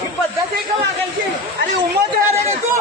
ही पद्धत आहे का मागायची? आणि उमेदवार आहे तू,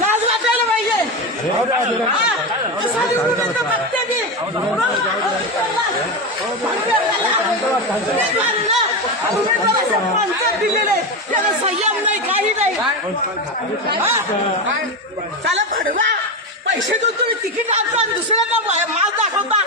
लाज वाटायला पाहिजे. कसा निवडून येतो बघते मी. उमेदवाराच्या पंचायत दिलेले त्याला संयम नाही, काही नाही. त्याला भडवा पैसे देऊन तुम्ही तिकीट आणता आणि दुसऱ्यांना माल दाखवता.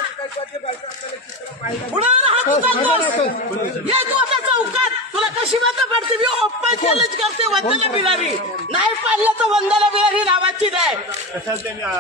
ये तू आता चौकात, तुला कशी मतं पडते? मी ओपन चॅलेंज करते, वंदना बिरारी नाही पाडलं तर वंदना बिरारी नावाची नाही.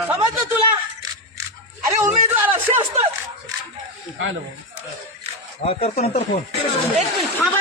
समजलं तुला? अरे उमेदवार असे असतात. करतो नंतर फोन. एक मिनिट थांबा.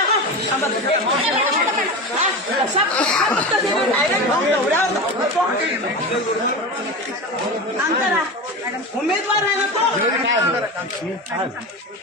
उमेदवार आहे ना तो,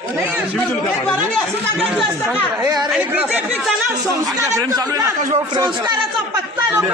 उमेदवाराने असं टाकायचं असतं का? आणि बीजेपीचा ना संस्काराचा पत्ता लोक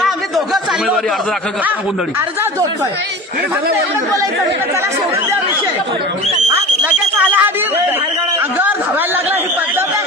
आम्ही दोघं चाललो अर्धा जोडतोय. चला सोडून द्या विषय. लगेच आला आधी अंगावर धावायला लागला. ही पद्धत आहे.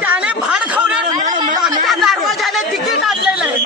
त्याने भाड खावणे मागच्या दरवाजाने तिकीट आणलेलं आहे.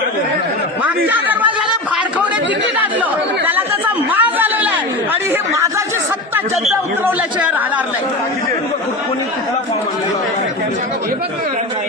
मागच्या दरवाजाने भाड खावणे तिकीट आणलं. त्याला त्याचा माज आलेला आहे. आणि हे माजाची सत्ता जनता उतरवल्याशिवाय राहणार नाही.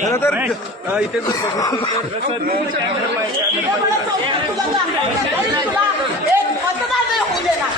खरं तर इथे एक मतदान नाही होऊ देणार.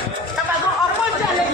आपण चालेल.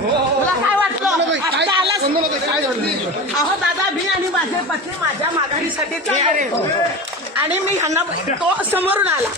तुला काय वाटलं? अहो दादा, मी आणि माझे पत्नी माझ्या माघारीसाठी चाललो आणि मी ह्यांना तो समोरून आला.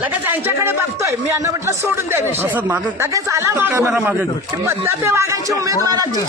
लगेच त्यांच्याकडे बघतोय. मी यांना म्हटलं सोडून द्या विषय. लगेच आला मागून. पद्धत आहे वागायची उमेदवाराची.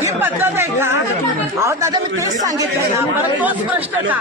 ही पद्धत आहे का? अहो दादा, मी तेच सांगितलंय ना. परत तोच प्रश्न का?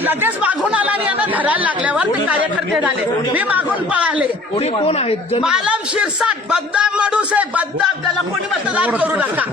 लगेच मागून आला आणि यांना धरायला लागल्यावर ते कार्यकर्ते झाले. मी मागून पळाले. कोण आहेत? मालम शिरसाट, बद्दाम मडूस आहे. बद्दाम, त्याला कोणी मतदान करू नका.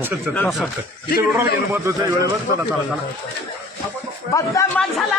बद्दाम माणसाला